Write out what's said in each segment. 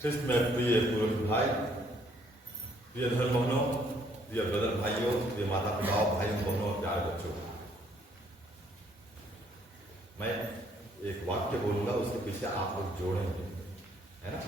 ख्रिस्त में प्रिय पुरोहित भाई, प्रिय धर्म बहनों, प्रिय ब्रदर भाइयों, प्रिय माता पिताओं, भाइयों बहनों और प्यारे बच्चों, मैं एक वाक्य बोलूंगा, उसके पीछे आप लोग जोड़ेंगे, है ना?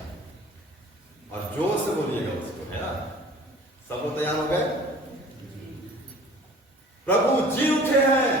और जोर से बोलिएगा उसको, है ना? सब लोग तैयार हो गए? प्रभु जी उठे हैं।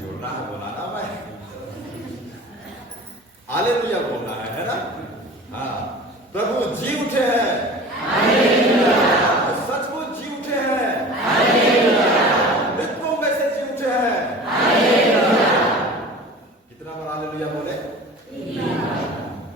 जोड़ना है, बोलाना मैं, हालेलुया बोलना है ना? हाँ, प्रभु जी उठे हैं, सचमुच जी उठे हैं, मृतकों में से जी उठे हैं। कितना बार हालेलुया बोले?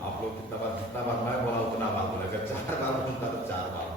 आप लोग जितना बार मैं बोला उतना बार बोले। अगर 4 बार बोलता तो 4 बार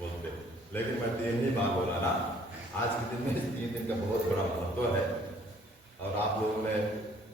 बोलते, लेकिन मैं 3 ही बार बोला ना। आज के दिन में 3 दिन का बहुत बड़ा महत्व है। और आप लोगों ने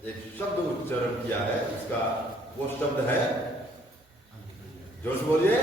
एक शब्द उच्चारण किया है, इसका वो शब्द है, जोर से बोलिए,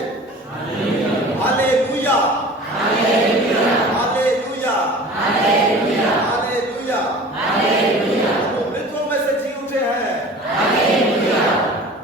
hallelujah, hallelujah, hallelujah, hallelujah, hallelujah, hallelujah. तो मृतकों में से जी उठे हैं, हालेलुया।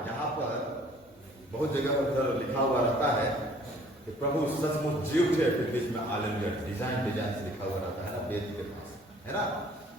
यहाँ पर बहुत जगह पर लिखा हुआ रहता है कि प्रभु सचमुच जी उठे, फिर बीच में हालेलुया डिजाइन से लिखा हुआ रहता है ना, वेद के पास, है ना?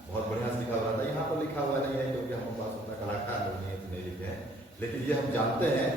बहुत बढ़िया से लिखा हुआ रहता है। यहाँ पर लिखा हुआ नहीं है क्योंकि हम पास उतना कलाकार लोग नहीं लिखे हैं, लेकिन ये हम जानते हैं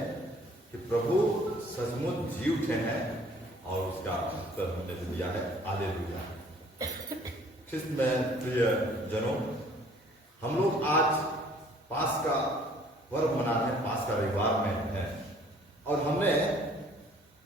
कि प्रभु सचमुच जी उठे हैं और उसका उत्तर हमने दिया है हालेलुया। ख्रिस्त में प्रिय जनों, हम लोग आज पास्का पर्व मना रहे हैं, पास्का रविवार में है, और हमने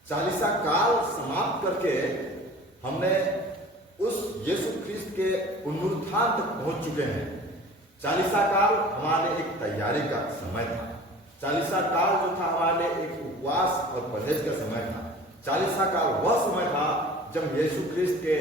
चालीसा काल समाप्त करके हमने उस यीशु ख्रिस्त के पुनरुत्थान तक पहुंच चुके हैं। चालीसा काल हमारे एक तैयारी का समय था। चालीसा काल जो था हमारे एक उपवास और परहेज का समय था। चालीसा काल वह समय था जब यीशु ख्रिस्त के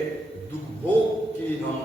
दुख भोग की हम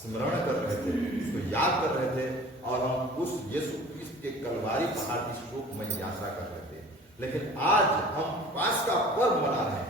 स्मरण कर रहे थे, उसको याद कर रहे थे, और हम उस यीशु ख्रिस्त के कलवारी पहाड़ की शोकमय यात्रा कर रहे थे। लेकिन आज हम पास्का पर्व मना रहे हैं।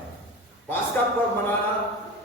पास्का पर्व मनाना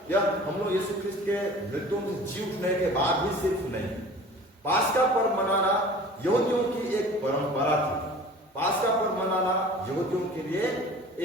यह हम लोग यीशु ख्रिस्त के मृत्यु में जी उठने के बाद ही सिर्फ नहीं, पास्का पर्व मनाना यहूदियों की एक परंपरा थी। पास्का पर्व मनाना यहूदियों के लिए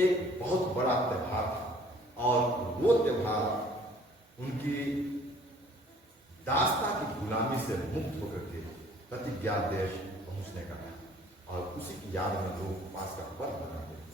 एक बहुत बड़ा त्योहार था, और वो त्योहार उनकी दासता की गुलामी से मुक्त होकर के प्रतिज्ञा देश पहुंचने का था, और उसी की याद में लोग पास्का पर्व मनाते हैं।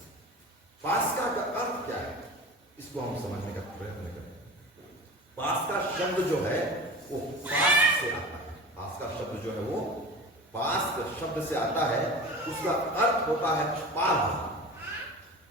पास्का का अर्थ क्या है, इसको हम समझने का प्रयत्न करें। पास्का शब्द जो है वो पास से आता है। पास्का शब्द जो है वो पास शब्द से आता है। उसका अर्थ होता है पार होना।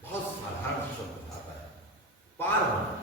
बहुत साधारण शब्द आता है, पार होना।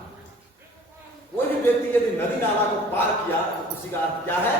कोई भी व्यक्ति यदि नदी नाला को पार किया तो उसी का अर्थ क्या है?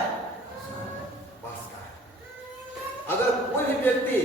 पास्का है। अगर कोई भी व्यक्ति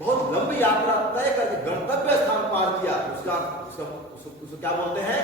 बहुत लंबी यात्रा तय करके गंतव्य स्थान पार किया तो उसको क्या बोलते हैं?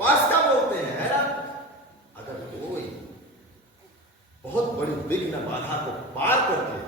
पास्का बोलते हैं, है ना? अगर कोई बहुत बड़ी विघ्न बाधा को पार करके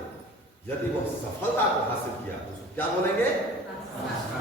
यदि वह सफलता को हासिल किया तो उसको क्या बोलेंगे?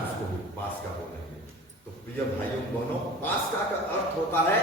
उसको भी पास्का बोलेंगे। तो प्रिय भाइयों बहनों, पास्का का अर्थ होता है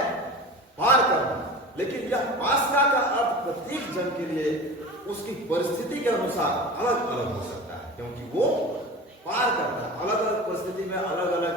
पार करना। लेकिन यह पास्का का अर्थ प्रत्येक जन के लिए उसकी परिस्थिति के अनुसार अलग अलग हो सकता है, क्योंकि वो पार करता है। अलग अलग परिस्थिति में, अलग अलग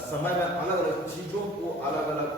समय में, अलग अलग चीजों को, अलग अलग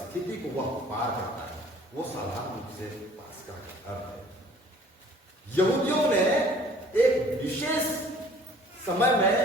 स्थिति को वह पार करता है। वो साधारण रूप से पास्का का अर्थ है। यहूदियों ने एक विशेष समय में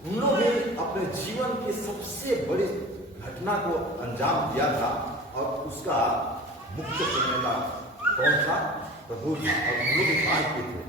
उन लोग ने अपने जीवन की सबसे बड़ी घटना को अंजाम दिया था, और उसका मुख्य प्रेरणा कौन था? प्रभु जी। और उन लोग पार किए थे।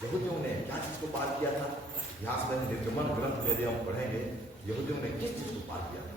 यहूदियों ने क्या चीज को पार किया था? इतिहास में निर्गमन ग्रंथ में हम पढ़ेंगे, यहूदियों ने किस चीज को पार किया था?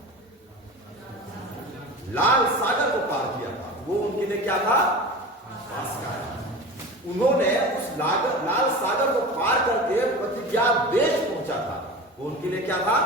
लाल सागर को पार किया था। वो उनके लिए क्या था? पास्का। उन्होंने उस लाल सागर को पार करके प्रतिज्ञा देश पहुंचा था। वो उनके लिए क्या था?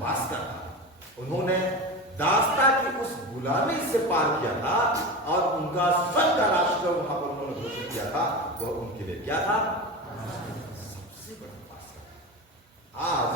पास्का था। उन्होंने दासता की उस गुलामी से पार किया था, और उनका स्वर्ग का राष्ट्र वहां पर उन्होंने घोषित किया था। वह उनके लिए क्या था? सबसे बड़ा पास्का। आज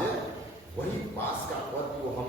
वही पास्का पर्व को हम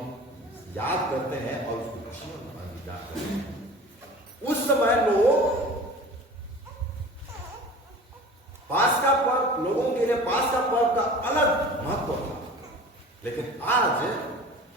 याद करते हैं और उसको जीवन में अंगीकार करते हैं। उस समय लोग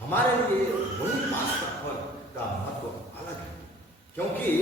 हमारे लिए वही पास्का फल का महत्व अलग है, क्योंकि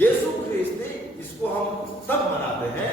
यीशु ख्रिस्त इसको हम तब मनाते हैं,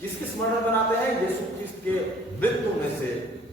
किसके स्मरण में मनाते हैं? यीशु ख्रिस्त के मृत्यु में से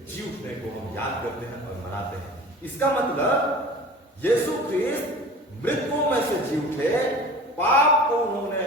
जी उठने को हम याद करते हैं और मनाते हैं। इसका मतलब यीशु ख्रिस्त मृत्यु में से जी उठे, पाप को उन्होंने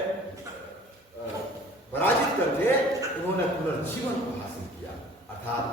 पराजित करके उन्होंने पुनर्जीवन को हासिल किया, अर्थात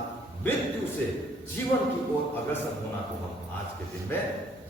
मृत्यु से जीवन की ओर अग्रसर होना को हम आज के दिन में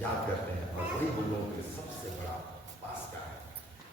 याद करते हैं, और वही हम लोगों के सबसे बड़ा पास्का है।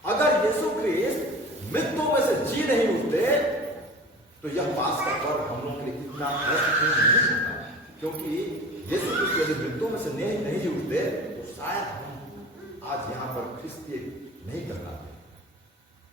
अगर यीशु ख्रिस्त मृत्यु में से जी नहीं उठते तो यह पास्का पर्व हम लोगों के लिए इतना महत्वपूर्ण नहीं होता, क्योंकि यीशु ख्रिस्त यदि मृत्यु में से नहीं जी उठते तो शायद हम आज यहाँ पर ख्रिस्तीय नहीं कर पाते।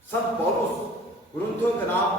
संत पौलुस कुरिन्थियों के नाम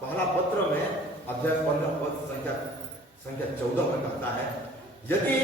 पहला पत्र में अध्याय 15 पद संख्या 14 में कहता है, यदि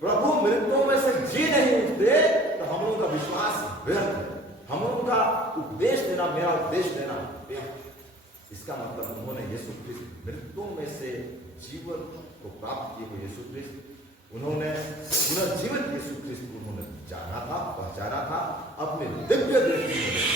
प्रभु मृत्यु में से जी नहीं उठते तो हम लोगों का विश्वास व्यर्थ है, हम लोगों का उपदेश देना, मेरा उपदेश देना व्यर्थ। इसका मतलब उन्होंने यीशु ख्रिस्त मृत्यु में से जीवन को प्राप्त किए हुए यीशु ख्रिस्त, उन्होंने पुनर्जीवित यीशु ख्रिस्त को उन्होंने जाना था, पहचाना था अपने दिव्य दृष्टि में,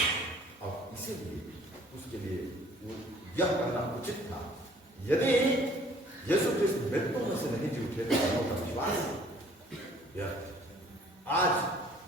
और इसीलिए उसके लिए यह करना उचित था। यदि यीशु ख्रिस्त मृत्यु में से नहीं जी उठे तो हम लोगों का विश्वास आज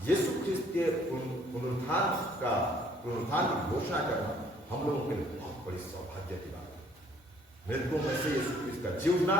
यीशु ख्रिस्त के पुनरुत्थान की घोषणा करना हम लोगों के लिए बहुत बड़ी सौभाग्य की बात है। मृत्यु में से यीशु ख्रिस्त का जी उठना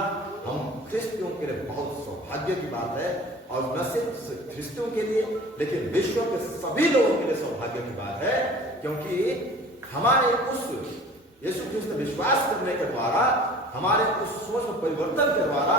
हम ख्रिस्तियों के लिए बहुत सौभाग्य की बात है, और न सिर्फ ख्रिस्तियों के लिए लेकिन विश्व के सभी लोगों के लिए सौभाग्य की बात है, क्योंकि हमारे उस यीशु ख्रिस्त विश्वास करने के द्वारा, हमारे उस सोच में परिवर्तन के द्वारा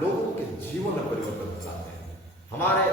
लोगों के जीवन में परिवर्तन हो जाते हैं। हमारे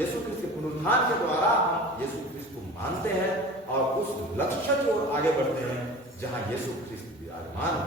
यीशु ख्रिस्त के पुनरुत्थान के द्वारा हम यीशु ख्रिस्त को मानते हैं और उस लक्ष्य की ओर आगे बढ़ते हैं जहां यीशु ख्रिस्त विराजमान है।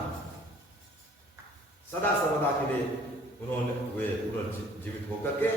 सदा सर्वदा के लिए उन्होंने वे पुनर्जीवित होकर के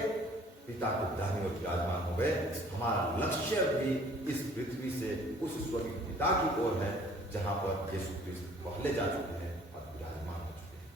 पिता के दाहिने ओर विराजमान हो गए। हमारा लक्ष्य भी इस पृथ्वी से उस स्वर्गीय पिता की ओर है जहां पर यीशु ख्रिस्त पहले जा चुके हैं और विराजमान हो चुके हैं।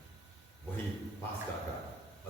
वही पास्का का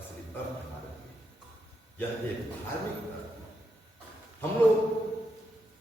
असली अर्थ हमारे लिए यह एक धार्मिक अर्थ है। हम लोग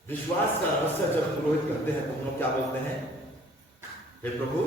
विश्वास का रहस्य जब पुरोहित करते हैं तो हम लोग क्या बोलते हैं? हे प्रभु,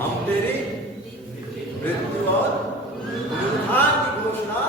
हम तेरी मृत्यु और पुनरुत्थान की घोषणा,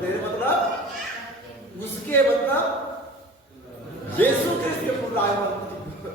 तेरे मतलब उसके मतलब यीशु ख्रिस्त के पुनरागमन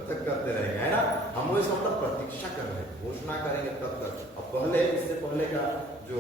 तक करते रहेंगे, है ना? हम वो इसका मतलब प्रतीक्षा कर रहे हैं, घोषणा करेंगे तब तक। अब पहले, इससे पहले का जो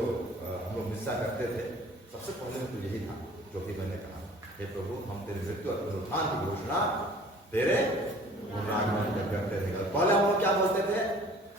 हम लोग हिस्सा करते थे, सबसे पहले में तो यही था जो कि मैंने कहा, हे प्रभु, हम तेरे मृत्यु और पुनरुत्थान की घोषणा तेरे पुनरागमन तक करते रहेंगे। पहले हम लोग क्या बोलते थे?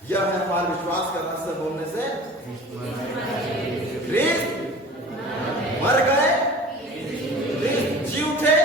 यह है हमारे विश्वास का रहस्य बोलने से, ख्रिस्त मर गए, ख्रिस्त जी उठे,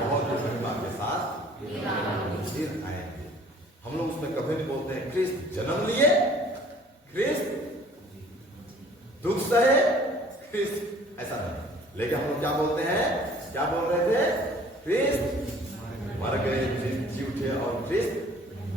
बहुत महिमा के साथ फिर आएंगे। हम लोग उसमें कभी नहीं बोलते हैं ख्रिस्त जन्म लिए, ख्रिस्त दुख सहे, ख्रिस्त, ऐसा नहीं। लेकिन हम लोग क्या बोलते हैं? क्या बोल रहे थे? ख्रिस्त मर गए, ख्रिस्त जी उठे और ख्रिस्त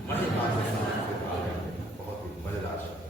महिमा के साथ आ गए। बहुत ही मजेदार शब्द,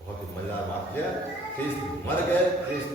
बहुत ही मजेदार वाक्य। ख्रिस्त मर गए, ख्रिस्त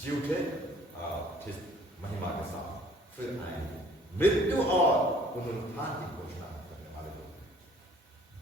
जी उठे, ख्रिस्त महिमा के साथ फिर आएंगे। मृत्यु और पुनरुत्थान की घोषणा करने वाले लोग।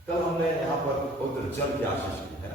कल हमने यहाँ पर पवित्र जल की आशीष की है,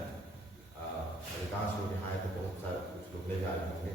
अधिकांश लोग यहाँ आए थे, बहुत सारे कुछ लोग ले आए होंगे।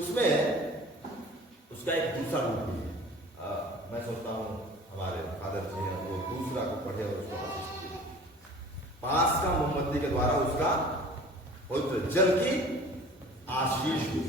उसमें उसका एक दूसरा रूप भी है। मैं सोचता हूँ हमारे फादर जी हैं, वो दूसरा को पढ़े और उसको आशीष किए। पास का मोमबत्ती के द्वारा उसका पवित्र जल की आशीष हुई।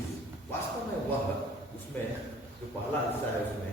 वास्तव में वह उसमें जो पहला हिस्सा है उसमें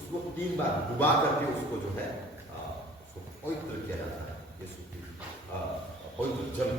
उसको 3 बार डुबा करके उसको जो है उसको पवित्र किया जाता है। यीशु की पवित्र जल,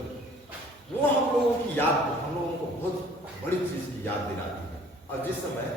वो हम लोगों की याद, हम लोगों को बहुत बड़ी चीज की याद दिलाती है। और जिस समय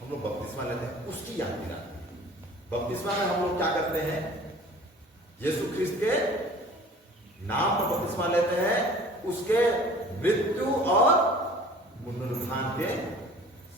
हम लोग बपतिस्मा लेते हैं उसकी याद दिलाती है। बपतिस्मा में हम लोग क्या करते हैं? यीशु ख्रिस्त के नाम पर बपतिस्मा लेते हैं, उसके मृत्यु और पुनरुत्थान के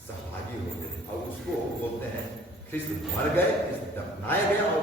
सहभागी होते हैं, और उसको बोलते हैं ख्रिस्त मर गए, ख्रिस्त दफनाए गए और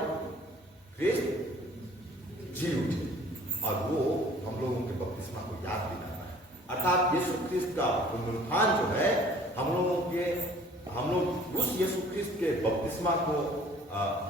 ख्रिस्त जी उठे। और वो हम लोगों के यीशु ख्रिस्त का पुनरुत्थान जो है, हम लोग उस यीशु ख्रिस्त के बपतिस्मा को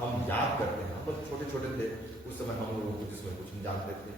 हम याद करते हैं। हम लोग छोटे छोटे थे उस समय, हम लोग जिसमें कुछ नहीं जानते थे,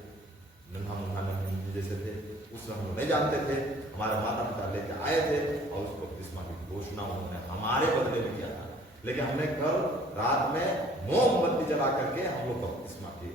नन्हा मुन्हा नन्ही जैसे थे, उस समय हम लोग नहीं जानते थे। हमारे माता पिता लेके आए थे और उस बपतिस्मा की घोषणा उन्होंने हमारे बदले में किया था। लेकिन हमने कल रात में मोमबत्ती जला करके हम लोग बपतिस्मा की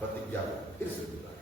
प्रतिज्ञा को फिर से दोहराए।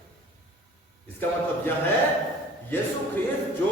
इसका मतलब यह है, यीशु ख्रिस्त जो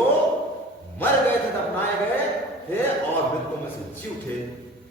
मर गए थे, दफनाए गए थे और मृत्यु में से जी उठे,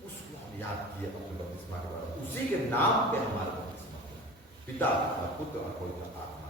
उसको हम याद किए अपने बपतिस्मा के द्वारा। उसी के नाम पे हमारा बपतिस्मा हुआ। पिता और पुत्र और पवित्र आत्मा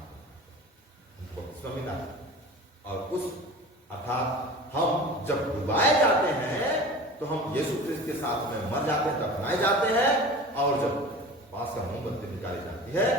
हमको बपतिस्मा मिला है। और उस अर्थात हम जब डुबाए जाते हैं तो हम यीशु ख्रिस्त के साथ में मर जाते हैं, दफनाए जाते हैं, और जब पास का मोमबत्ती निकाली जाती है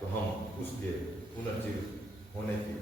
तो हम उसके पुनर्जीवित होने की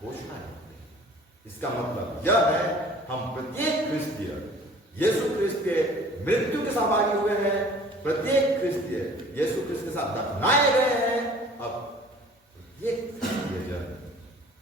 घोषणा करते हैं। इसका मतलब यह है, हम प्रत्येक क्रिस्तीय यीशु ख्रिस्त के मृत्यु के सहभागी हुए हैं, प्रत्येक क्रिस्तीय यीशु ख्रिस्त के साथ दफनाए गए हैं। अब प्रत्येक क्रिस्तीय जन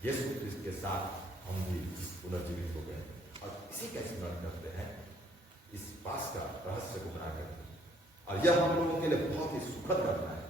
यीशु ख्रिस्त के साथ हम भी पुनर्जीवित हो गए और इसी का स्मरण करते हैं, इस पास का रहस्य को बना करते हैं। और यह हम लोगों के लिए बहुत ही सुखद करना है।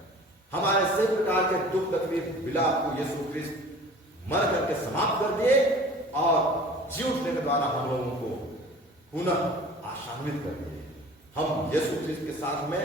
हमारे सभी प्रकार के दुख तकलीफ विलाप को यीशु ख्रिस्त मर करके समाप्त कर दिए और जी उठने के द्वारा हम लोगों को पुनः आशान्वित कर दिए। हम यीशु ख्रिस्त के साथ में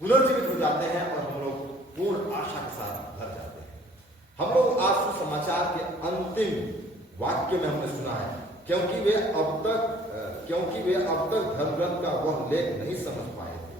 पुनर्जीवित हो जाते हैं और हम लोग पूर्ण आशा के साथ भर जाते हैं। हम लोग आज सुसमाचार के अंतिम वाक्य में हमने सुना है, क्योंकि वे अब तक धर्म ग्रंथ का वह लेख नहीं समझ पाए थे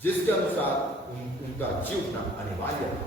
जिसके अनुसार उनका जी उठना अनिवार्य था।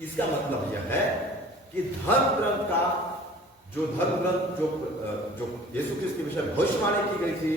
इसका मतलब यह है कि धर्म ग्रंथ जो यीशु ख्रिस्त के विषय में भविष्यवाणी की गई थी,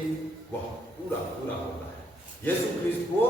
वह पूरा होता है। यीशु ख्रिस्त को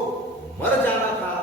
मर जाना था,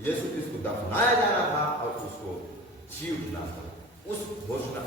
यीशु ख्रिस्त को दफनाया जाना था और उसको जी उठना था। उस घोषणा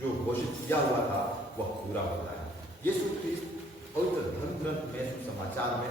जो घोषित किया हुआ था वह पूरा होता है। यीशु ख्रिस्त पवित्र धर्म ग्रंथ में समाचार में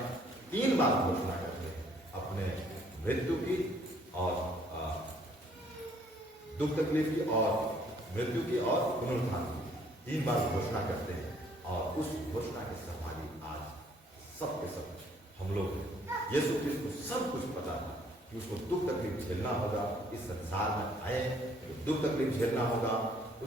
3 बार घोषणा करते हैं, अपने मृत्यु की और दुख तकलीफ की और मृत्यु की और पुनरुत्थान की 3 बार घोषणा करते हैं। और उस घोषणा के सहभागी आज सब के सब हम लोग हैं। यीशु ख्रिस्त को सब कुछ पता था कि उसको दुख तकलीफ झेलना होगा, इस संसार में आए तो दुख तकलीफ झेलना होगा,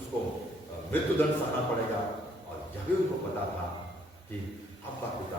उसको मृत्यु दंड सहना पड़ेगा। और यह भी उनको पता था कि अब्बा पिता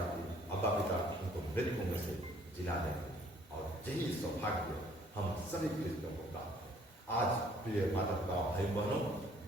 उनको मृत्यु में से जिला देंगे। और यही सौभाग्य हम सभी क्रिस्तियों को प्राप्त है। आज प्रिय माता पिता भाई बहनों,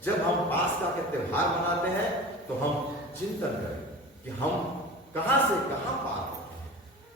जब हम पास्का के त्योहार मनाते हैं तो हम चिंतन करें कि हम कहां से कहां पार होते हैं,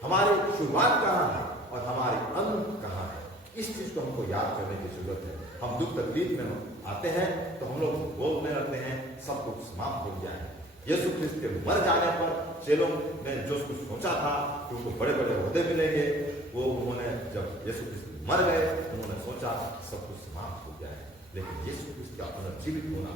हमारी शुरुआत कहां है और हमारी अंत कहां है। इस चीज को हमको याद करने की जरूरत है। हम दुख तकलीफ में आते हैं तो हम लोग बोलते रहते हैं सब कुछ समाप्त हो गया है। यीशु ख्रिस्त के मर जाने पर चेलों ने जो कुछ सोचा था कि उनको बड़े बड़े ओहदे मिलेंगे, वो उन्होंने जब यीशु ख्रिस्त मर गए उन्होंने सोचा सब कुछ समाप्त हो गया है। लेकिन यीशु ख्रिस्त का पुनर्जीवित होना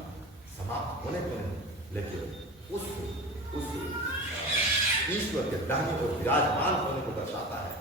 समाप्त होने को नहीं, लेकिन उस ईश्वर के दाहिनी ओर विराजमान होने को दर्शाता है,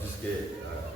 जिसके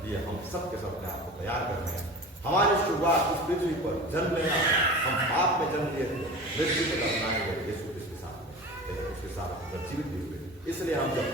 लिए हम सब के सब अपने आप को तैयार कर रहे हैं। हमारी शुरुआत इस पृथ्वी पर जन्म लेना, हम पाप में जन्म लिए थे, मृत्यु में दफनाए गए यीशु ख्रिस्त के साथ में, लेकिन उसके साथ जीवित भी हुए। इसलिए हम जब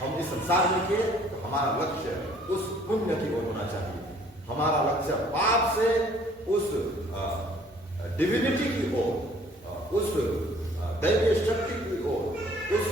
हम इस संसार में किए तो हमारा लक्ष्य उस पुण्य की ओर होना चाहिए। हमारा लक्ष्य पाप से उस डिविनिटी की ओर, उस दैवीय शक्ति की ओर, उस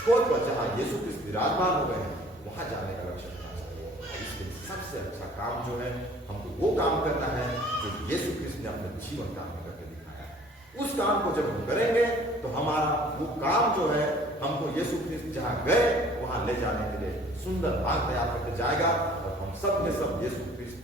छोर पर जहां यीशु ख्रिस्त विराजमान हो गए हैं वहां जाने का लक्ष्य होना चाहिए। इसके सबसे अच्छा काम जो है, हमको वो काम करना है जो यीशु ख्रिस्त ने अपने जीवन काल में करके दिखाया है। उस काम को जब हम करेंगे तो हमारा वो काम जो है हमको यीशु ख्रिस्त जहां गए वहां ले जाने के लिए सुंदर मार्ग तैयार करके जाएगा और हम सब के सब यीशु ख्रिस्त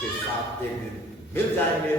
के साथ एक दिन मिल जाएंगे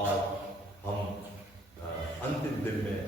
और हम अंतिम दिन में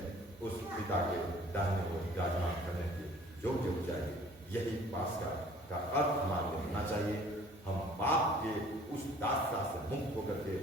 उस पिता के दाहिने ओर विराजमान करने के योग्य हो जाएंगे। यही पास्का का अर्थ हमारे लिए होना चाहिए। हम पाप के उस दासता से मुक्त होकर के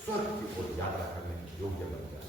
स्वर्ग की ओर यात्रा करने के योग्य बन जाए।